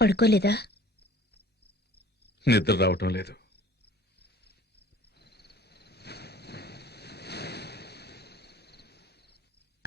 పడుకోలేదా? నిద్ర రావటం లేదు.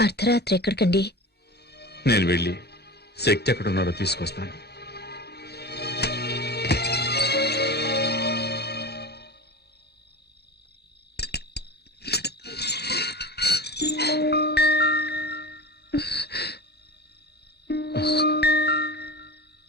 అర్ధరాత్రి ఎక్కడికండి? నేను వెళ్ళి శక్తి ఎక్కడున్నాడో తీసుకొస్తాను.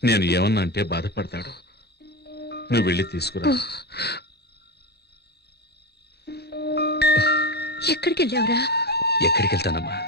నేను ఏమన్నా అంటే బాధపడతాడు. నువ్వు వెళ్ళి తీసుకురా. ఎక్కడికి వెళ్ళావురా? ఎక్కడికి వెళ్తానమ్మా?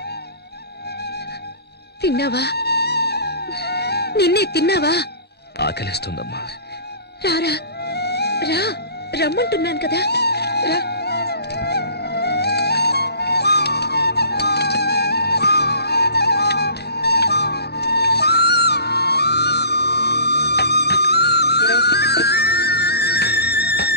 తిన్నావా? నిన్నే తిన్నావా? ఆకలిస్తుందమ్మా. రారా రా, రమ్మంటున్నాను కదా, రా.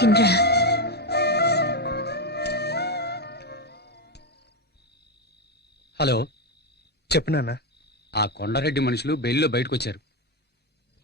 తినరా. హలో, చెప్పు నాన్న. ఆ కొండారెడ్డి మనుషులు బెయిల్లో బయటకు వచ్చారు.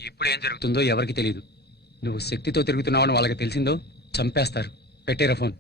ఇప్పుడు ఏం జరుగుతుందో ఎవరికి తెలియదు. నువ్వు శక్తితో తిరుగుతున్నావని వాళ్ళకి తెలిసిందో చంపేస్తారు. పెట్టేరా ఫోన్.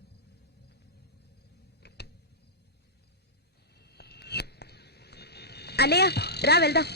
అన్నయ్య రా, వెళ్దాం.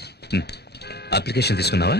అప్లికేషన్ తీసుకున్నావా?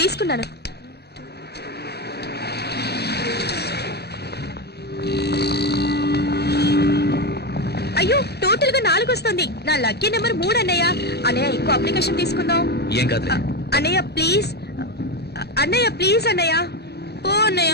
తీసుకున్నాను. అయ్యో, టోటల్ గా 4 వస్తుంది. నా లక్కీ నెంబర్ 3 అన్నయ్య. అన్నయ్య ఇంకో అప్లికేషన్ తీసుకుందాం. ఏం కాదు అన్నయ్య ప్లీజ్, అన్నయ్య ప్లీజ్ అన్నయ్య. ఓ అన్నయ్య,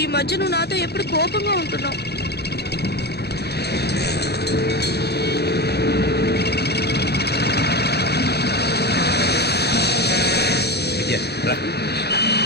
ఈ మధ్య నువ్వు నాతో ఎప్పుడు కోపంగా ఉంటున్నావు.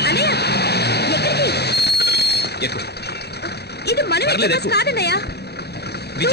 అన్నయ్య ఎక్కడికి? ఇది మన కాదన్నయ్య.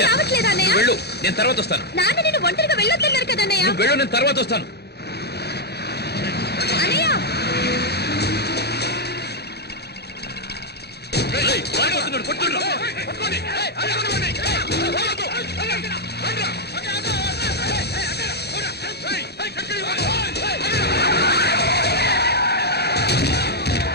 రావట్లేదా అన్నయ్య? వెళ్ళు, నేను తర్వాత వస్తాను. నాన్న నేను ఒంటరిగా వెళ్ళొద్దన్నారు కదా అన్నయ్య. వెళ్ళు, నేను తర్వాత వస్తాను. అన్నయ్య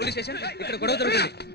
పోలీస్ స్టేషన్ ఇక్కడ గొడవ జరుగుతుంది.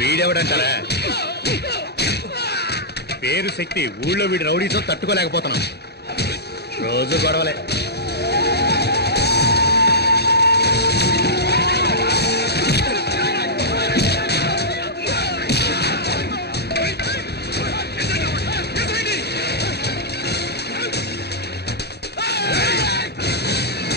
వీడెవడంటారా? పేరు శక్తి. ఊళ్ళో వీడి రౌడీతో తట్టుకోలేకపోతున్నాం. రోజు గొడవలే.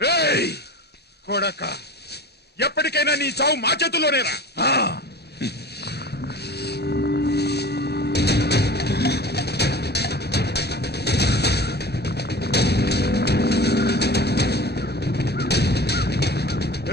ఏయ్ కొడక, ఎప్పటికైనా నీ చావు మా చేతుల్లోనేరా.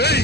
ఏయ్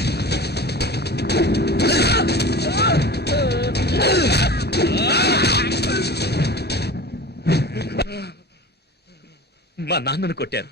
మా నాన్నను కొట్టాను,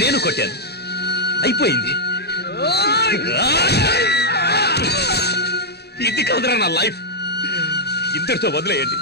నేను కొట్టాను, అయిపోయింది. ఇది కాదురా నా లైఫ్. ఇద్దరితో వదిలేయండి.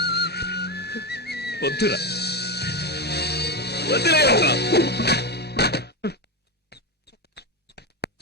వద్దురా, వదిలేయరా.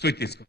స్వీట్ తీసుకో.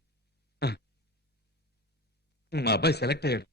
మా అబ్బాయి సెలెక్ట్ అయ్యాడు,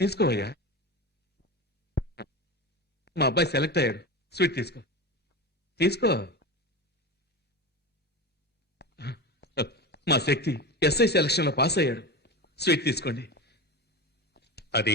తీసుకోవయ్యా. మా అబ్బాయి సెలెక్ట్ అయ్యాడు, స్వీట్ తీసుకో, తీసుకో. మా శక్తి ఎస్ఐ సెలక్షన్ లో పాస్ అయ్యాడు, స్వీట్ తీసుకోండి. అది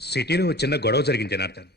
సిటీలో చిన్న గొడవ జరిగింది జనార్దన్.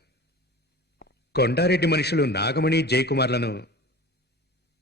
కొండారెడ్డి మనుషులు నాగమణి జయకుమార్లను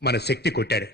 మన శక్తి కొట్టాడు.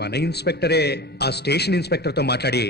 మన ఇన్స్పెక్టరే ఆ స్టేషన్ ఇన్స్పెక్టర్తో మాట్లాడి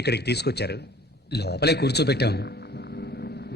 ఇక్కడికి తీసుకొచ్చారు. లోపలే కూర్చోబెట్టాము.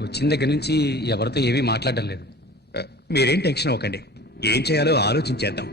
వచ్చిన దగ్గర నుంచి ఎవరితో ఏమీ మాట్లాడడం లేదు. మీరేం టెన్షన్ అవ్వకండి, ఏం చేయాలో ఆలోచించేద్దాం.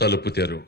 తలుపు తెరు.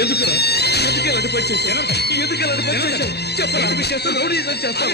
ఎందుకురా, ఎందుకు ఇలాంటి పని చేశాను? ఎందుకు ఇలాంటి పని చేశావు? చెప్పరా, చేస్తావు, రౌడీజం చేస్తావు.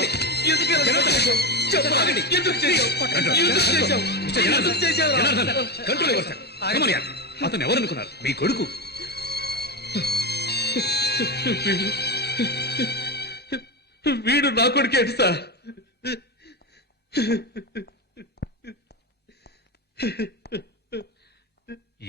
ఎందుకు ఇలాంటి పని చేశావు? చెప్పరా, ఎందుకు చేశావు? ఎందుకు చేశావు? ఎందుకు చేశావు? కంట్రోల్ ఎవరు సార్? కమనియా, అతను ఎవరనుకున్నారు? మీ కొడుకు. వీడు నా కొడుకేంటి సార్?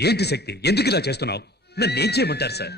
ఏంటి శక్తి, ఎందుకు ఇలా చేస్తున్నావు? నన్నేం చేయమంటారు సార్?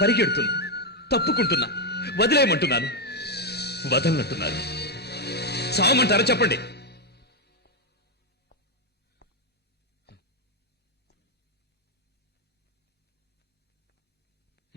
పరిగెడుతున్నా, తప్పుకుంటున్నా, వదిలేయమంటున్నాను, వదలనంటున్నారు. సావమంటారా చెప్పండి.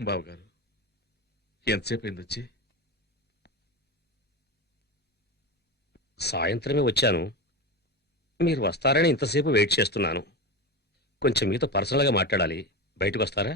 బావగారు, ఎంతసేపు అయింది వచ్చి? సాయంత్రమే వచ్చాను. మీరు వస్తారని ఇంతసేపు వెయిట్ చేస్తున్నాను. కొంచెం మీతో పర్సనల్గా మాట్లాడాలి. బయటకు వస్తారా?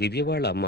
దివ్య వాళ్ళ అమ్మ,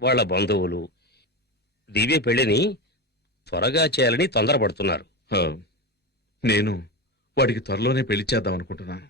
వాళ్ళ బంధువులు దివ్య పెళ్లిని త్వరగా చేయాలని తొందరపడుతున్నారు. ఆ, నేను వాడికి త్వరలోనే పెళ్లి చేద్దాం అనుకుంటున్నాను.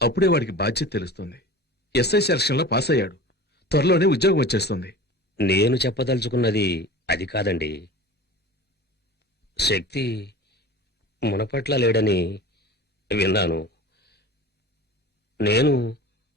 అప్పుడే వాడికి బాధ్యత తెలుస్తుంది. ఎస్ఐ సెలక్షన్ లో పాస్ అయ్యాడు, త్వరలోనే ఉద్యోగం వచ్చేస్తుంది. నేను చెప్పదలుచుకున్నది అది కాదండి. శక్తి మునపట్ల లేడని విన్నాను. నేను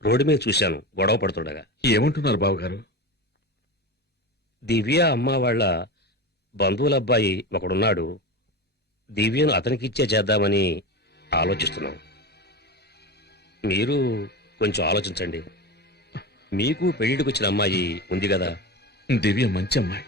రోడ్డు మీద చూశాను గొడవ పడుతుండగా. ఏమంటున్నారు బావగారు? దివ్య అమ్మ వాళ్ళ బంధువుల అబ్బాయి ఒకడున్నాడు. దివ్యను అతనికిచ్చే చేద్దామని ఆలోచిస్తున్నాం. మీరు కొంచెం ఆలోచించండి. మీకు పెళ్లిడికి వచ్చిన అమ్మాయి ఉంది కదా. దివ్య మంచి అమ్మాయి,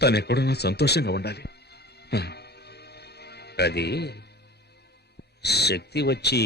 తను ఎక్కడున్నా సంతోషంగా ఉండాలి. అది శక్తి వచ్చి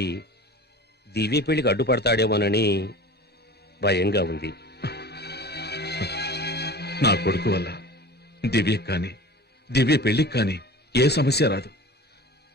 దివ్య పెళ్లికి అడ్డుపడతాడేమోనని భయంగా ఉంది. నా కొడుకు వల్ల దివ్యకి కానీ దివ్య పెళ్లికి కానీ ఏ సమస్య రాదు.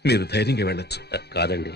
మీరు ధైర్యంగా వెళ్ళొచ్చు. కాదండి,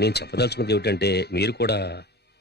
నేను చెప్పదలుచుకున్నది ఏమిటంటే మీరు కూడా.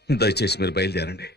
దయచేసి మీరు బయలుదేరండి.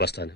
వస్తాను.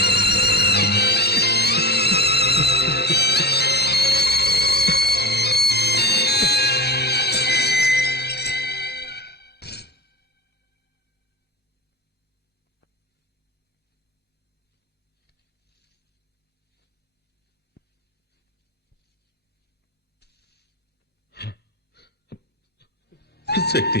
శక్తి,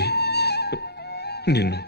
నిన్ను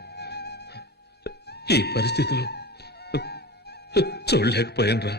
ఈ పరిస్థితిలో చూడలేకపోయానురా.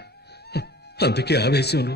అందుకే ఆవేశంలో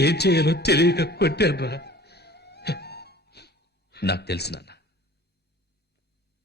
ఏం చేయాలో తెలియక కొట్టానురా. నాకు తెలుసు నాన్న.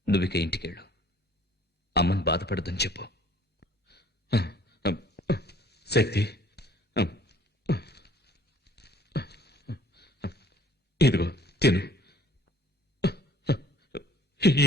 నువ్విక ఇంటికెళ్ళు. అమ్మని బాధపడదని చెప్పు. శక్తి, ఇదిగో తిను.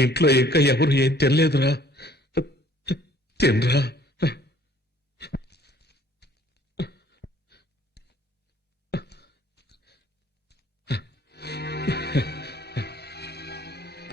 ఇంట్లో ఇంకా ఎవరు ఏం తినలేదురా. తినరా.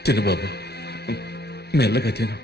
తిను బాబు, మెల్లగా తిను.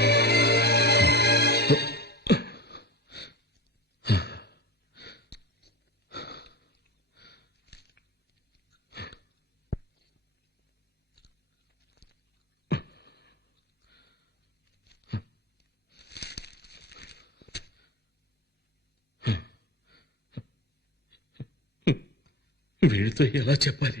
వీడితో ఎలా చెప్పాలి?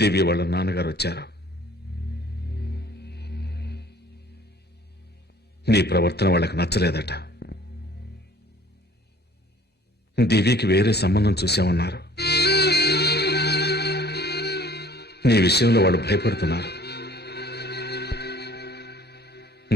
దివ్య వాళ్ళ నాన్నగారు వచ్చారు. నీ ప్రవర్తన వాళ్ళకి నచ్చలేదట. దివ్యకి వేరే సంబంధం చూసామన్నారు. నీ విషయంలో వాళ్ళు భయపడుతున్నారు.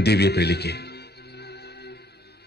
దివ్య పెళ్లికి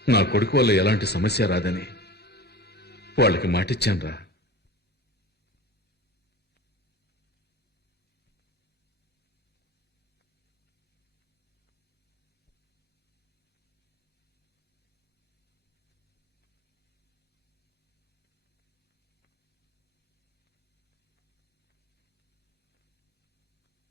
నా కొడుకు వల్ల ఎలాంటి సమస్య రాదని వాళ్ళకి మాటిచ్చానురా.